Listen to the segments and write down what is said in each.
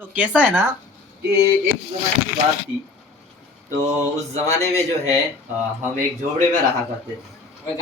तो कैसा है ना कि एक जमाने की बात थी। तो उस जमाने में जो है हम एक झोपड़े में रहा करते थे।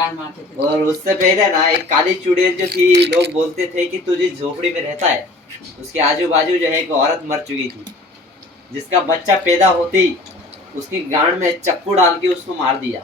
और उससे पहले ना एक काली चुड़ैल जो थी, लोग बोलते थे कि तू जिस झोपड़ी में रहता है उसके आजू बाजू जो है एक औरत मर चुकी थी, जिसका बच्चा पैदा होते ही उसकी गांड में चक्कू डाल के उसको मार दिया।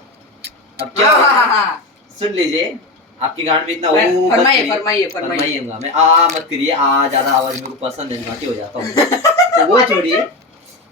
अब क्या सुन लीजिए, आपकी गांड में इतना फरमाइएगा, मैं मत करिए, ज्यादा आवाज मेरे को पसंद है, नाटी हो जाता हूँ। तो वो छोड़िए,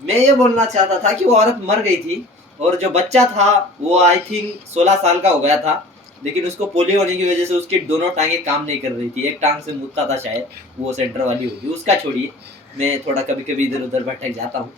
मैं ये बोलना चाहता था कि वो औरत मर गई थी और जो बच्चा था वो आई थिंक 16 साल का हो गया था, लेकिन उसको पोलियो होने की वजह से उसकी दोनों टांगे काम नहीं कर रही थी। एक टांग से मुड़ता था शायद, वो सेंटर वाली होगी, उसका छोड़िए, मैं थोड़ा कभी कभी इधर उधर भटक जाता हूँ।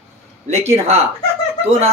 लेकिन हाँ, तो ना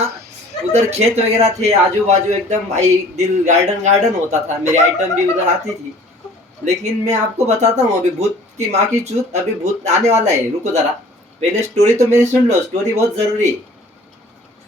उधर खेत वगैरह थे आजू बाजू, एकदम भाई दिल गार्डन गार्डन होता था, मेरी आइटम भी उधर आती थी। लेकिन मैं आपको बताता हूँ, अभी भूत की माँ की चूत, अभी भूत आने वाला है, रुको जरा, पहले स्टोरी तो मेरी सुन लो, स्टोरी बहुत जरूरी है।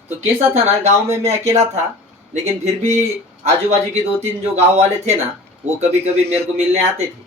तो कैसा था ना, गांव में मैं अकेला था, लेकिन फिर भी आजू बाजू के 2-3 जो गांव वाले थे ना, वो कभी कभी मेरे को मिलने आते थे।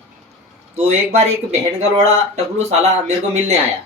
तो एक बार एक बहन का लोड़ा टकलू साला मेरे को मिलने आया।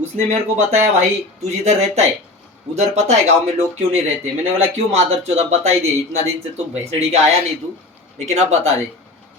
उसने मेरे को बताया, भाई तू जिधर रहता है उधर पता है गांव में लोग क्यों नहीं रहते? मैंने बोला क्यों मादर चौदह, बता ही दे, इतना दिन से तू भैंसड़ी का आया नहीं तू, लेकिन अब बता दे।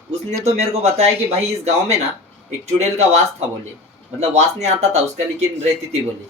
उसने तो मेरे को बताया कि भाई इस गांव में ना एक चुड़ैल का वास था, बोले, मतलब वास नहीं आता था उसका, लेकिन रहती थी बोले।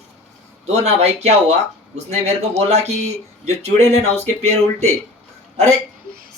तो ना भाई क्या हुआ, उसने मेरे को बोला कि जो चुड़ैल है ना उसके पैर उल्टे। अरे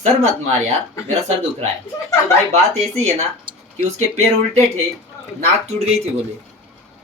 सर मत मार यार, मेरा सर दुख रहा है। तो भाई बात ऐसी है ना कि उसके पैर उल्टे थे, नाक टूट गई थी बोले,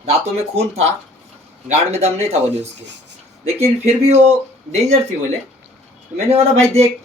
दांतों में खून था, गांड में दम नहीं था बोले उसके, लेकिन फिर भी वो डेंजर थी बोले। तो मैंने बोला भाई देख,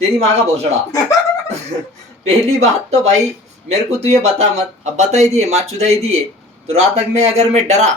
तेरी माँ का भोसड़ा। पहली बात तो भाई मेरे को तू ये बता मत, अब बता ही दिए, माँ चुदा ही दिए, तो रात तक में अगर मैं डरा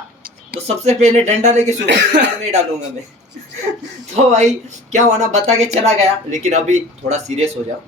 तो सबसे पहले डंडा लेके सुबह में डालूंगा मैं। तो भाई क्या हुआ ना, बता के चला गया। लेकिन अभी थोड़ा सीरियस हो जाओ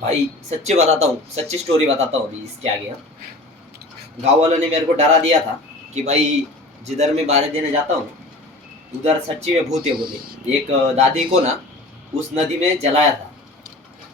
भाई, सच्ची बताता हूँ, सच्ची स्टोरी बताता हूँ अभी इसके आगे। गाँव वालों ने मेरे को डरा दिया था कि भाई जिधर मैं बारे देने जाता हूँ उधर सच्ची में भूत है बोले। एक दादी को ना उस नदी में जलाया था,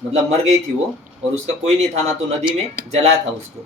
मतलब मर गई थी वो, और उसका कोई नहीं था ना, तो नदी में जलाया था उसको।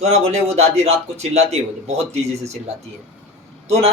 तो ना बोले वो दादी रात को चिल्लाती है बोले, बहुत तेजी से चिल्लाती है। तो ना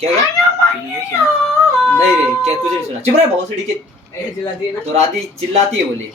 क्या नहीं रे, क्या कुछ नहीं सुना, चुप रहे, बहुत सड़ी के चिल्लाती है ना, तो दादी चिल्लाती है बोले।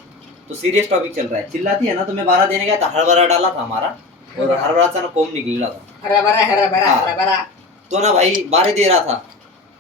तो सीरियस टॉपिक चल रहा है, चिल्लाती है ना, तो मैं बारह देने गया था, हरभरा डाला था हमारा, और हरभरा ना कोम निकला था, हरभरा। तो ना भाई बारह दे रहा था,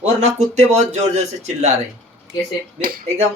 और ना कुत्ते बहुत जोर जोर से चिल्ला रहे। कैसे? एकदम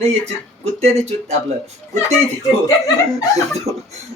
नहीं, ये कुत्ते ने चुत आपलं कुत्ते ही थे वो।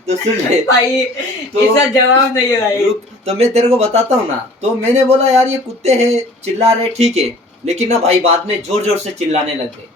तो सुन ले भाई, तो इसका जवाब नहीं है भाई। तो मैं तेरे को बताता हूँ ना, तो मैंने बोला यार ये कुत्ते हैं चिल्ला रहे, ठीक है, लेकिन ना भाई बाद में जोर जोर से चिल्लाने लग गए।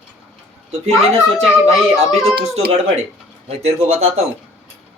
तो फिर मैंने सोचा कि भाई अभी तो कुछ तो गड़बड़ है। भाई तेरे को बताता हूँ,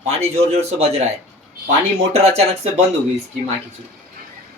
पानी जोर जोर से बज रहा है, पानी, मोटर अचानक से बंद हो गई, इसकी माँ की चूत,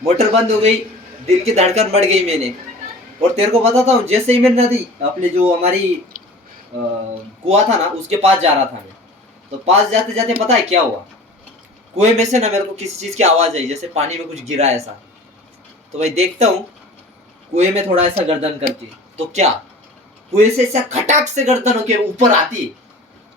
मोटर बंद हो गई, दिल की धड़कन बढ़ गई मैंने। और तेरे को बताता हूँ, जैसे ही मैं नदी अपने जो हमारी कुआं था ना उसके पास जा रहा था मैं, तो पास जाते जाते पता है क्या हुआ, कुएं में से ना मेरे को किसी चीज की आवाज आई, जैसे पानी में कुछ गिरा ऐसा। तो भाई देखता हूँ कुएं में थोड़ा ऐसा गर्दन करके, तो क्या कुएं से ऐसा खटाक से गर्दन होके ऊपर आती है,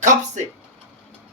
खप से।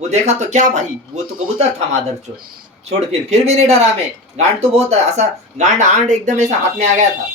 वो देखा तो क्या भाई, वो तो कबूतर था मादर चोट। छोड़, फिर भी नहीं डरा मैं, गांड तो बहुत ऐसा, गांड आंड एकदम ऐसा हाथ में आ गया था,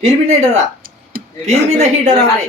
फिर भी नहीं डरा, फिर भी नहीं डरा मैं।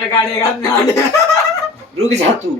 रुक जा तू।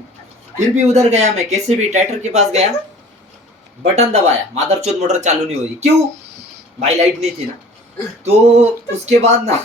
फिर भी उधर गया मैं, कैसे भी ट्रैक्टर के पास गया, बटन दबाया, मादरचोद मोटर चालू नहीं हो रही, क्यों भाई? लाइट नहीं थी ना। तो उसके बाद ना,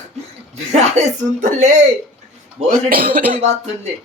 अरे सुन तो ले, बहुत बड़ी बात सुन ले।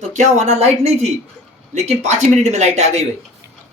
तो क्या हुआ ना, लाइट नहीं थी, लेकिन 5 ही मिनट में लाइट आ गई भाई।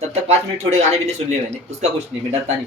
तब तक 5 मिनट थोड़े गाने भी नहीं सुन लिए मैंने, उसका कुछ नहीं, मैं डरता नहीं।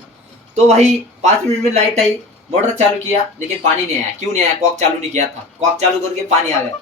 तो भाई 5 मिनट में लाइट आई, मोटर चालू किया, लेकिन पानी नहीं आया। क्यों नहीं आया? कॉक चालू नहीं किया था, कॉक चालू करके पानी आ गया।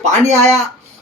पानी आया,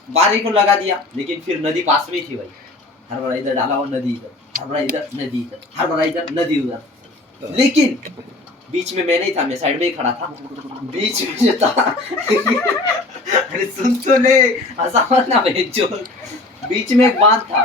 बारी को लगा दिया, लेकिन फिर नदी पास में थी भाई। हरभरा इधर डाला और नदी इधर, हरभरा इधर नदी इधर, हरभरा इधर नदी उधर, लेकिन बीच में मैं नहीं था, मैं साइड में ही खड़ा था, बीच में जो था। अरे सुन तो ले, हंसा मत ना भेजो। बीच में एक बांध था,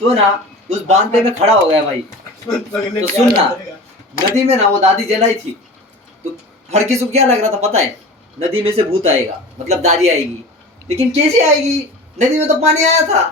तो ना उस बांध पे मैं खड़ा हो गया भाई। तो सुन ना, नदी में ना वो दादी जलाई थी, तो हर किसी को क्या लग रहा था पता है, नदी में से भूत आएगा, मतलब दादी आएगी। लेकिन कैसे आएगी, नदी में तो पानी आया था,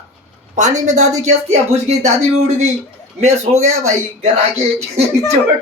पानी में दादी की अस्थियां बुझ गई, दादी भी उड़ गई, मैं सो गया भाई घर आके छोड़